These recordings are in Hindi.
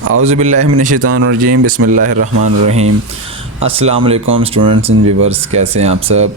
औज़ुबिल्लाहि मिनश्शैतानिर्रजीम बिस्मिल्लाहिर्रहमानिर्रहीम। अस्सलाम वालेकुम स्टूडेंट्स एंड व्यूवर्स, कैसे हैं आप सब।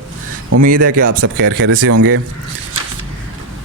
उम्मीद है कि आप सब खैर से होंगे।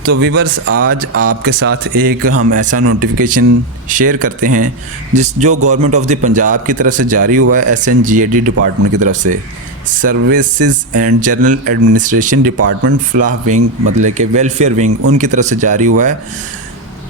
तो व्यूवर्स, आज आपके साथ एक हम ऐसा नोटिफिकेशन शेयर करते हैं जो गवर्नमेंट ऑफ द पंजाब की तरफ से जारी हुआ है, SNGAD डिपार्टमेंट की तरफ से, services and general administration department फलाह विंग, मतलब कि वेलफेयर विंग, उनकी तरफ से जारी हुआ है।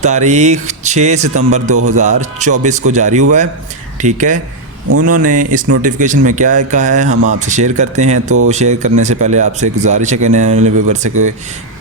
तारीख़ 6 सितंबर 2024 को जारी हुआ है। ठीक है, उन्होंने इस नोटिफिकेशन में क्या कहा है हम आपसे शेयर करते हैं। तो शेयर करने से पहले आपसे गुजारिश है कि नए व्यूअर से कि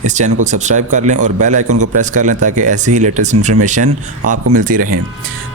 इस चैनल को सब्सक्राइब कर लें और बेल आइकन को प्रेस कर लें ताकि ऐसी ही लेटेस्ट इन्फॉर्मेशन आपको मिलती रहें।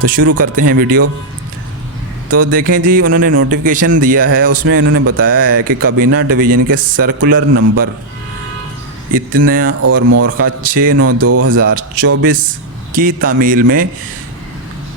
तो शुरू करते हैं वीडियो। तो देखें जी, उन्होंने नोटिफिकेशन दिया है, उसमें उन्होंने बताया है कि काबीना डिवीज़न के सर्कुलर नंबर इतना और मोरखा 6/9/2024 की तामील में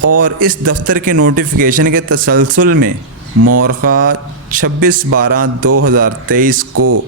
और इस दफ्तर के नोटिफिकेशन के तसलसल में मोरखा 26/12/2023 को,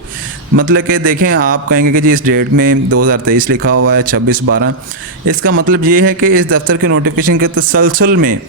मतलब कि देखें, आप कहेंगे कि जी इस डेट में 2023 लिखा हुआ है 26/12, इसका मतलब ये है कि इस दफ्तर के नोटिफिकेशन के तसलसल में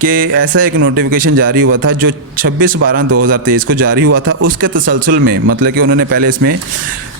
कि ऐसा एक नोटिफिकेशन जारी हुआ था जो 26/12/2023 को जारी हुआ था, उसके तसलसल में, मतलब कि उन्होंने पहले इसमें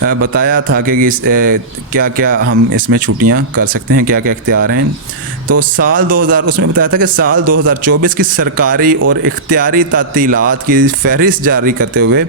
बताया था कि क्या क्या हम इसमें छुट्टियां कर सकते हैं, क्या क्या इख्तियार हैं। तो साल 2000 उसमें बताया था कि साल 2024 की सरकारी और इख्तियारी तातीलात की फहरिस्त जारी करते हुए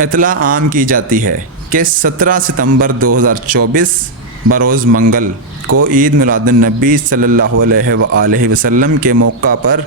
इतला आम की जाती है कि 17 सितंबर 2024 बरोज़ मंगल को ईद मिलादुन नबी सल्लल्लाहु अलैहि वसल्लम के मौका पर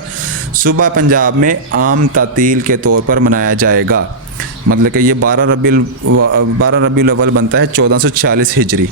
सुबह पंजाब में आम तातील के तौर पर मनाया जाएगा। मतलब कि ये 12 रबीउल अव्वल बनता है 1446 हिजरी।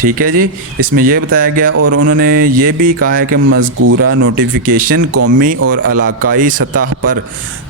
ठीक है जी, इसमें यह बताया गया। और उन्होंने ये भी कहा है कि मज़कूरा नोटिफिकेशन कौमी और इलाकाई सतह पर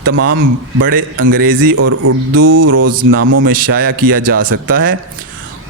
तमाम बड़े अंग्रेज़ी और उर्दू रोज़नामों में शाया किया जा सकता है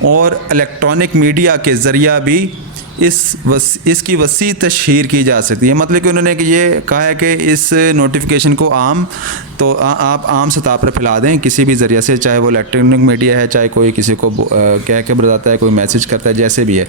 और इलेक्ट्रॉनिक मीडिया के ज़रिया भी इसकी वसी तशहीर की जा सकती है। मतलब कि उन्होंने ये कहा है कि इस नोटिफिकेशन को आप आम सतह पर फैला दें किसी भी ज़रिए से, चाहे वो इलेक्ट्रॉनिक मीडिया है, चाहे कोई किसी को कह के बताता है, कोई मैसेज करता है, जैसे भी है।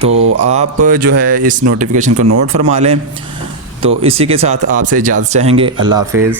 तो आप जो है इस नोटिफिकेशन को नोट फरमा लें। तो इसी के साथ आपसे इजाज़त चाहेंगे। अल्लाह हाफ़िज़।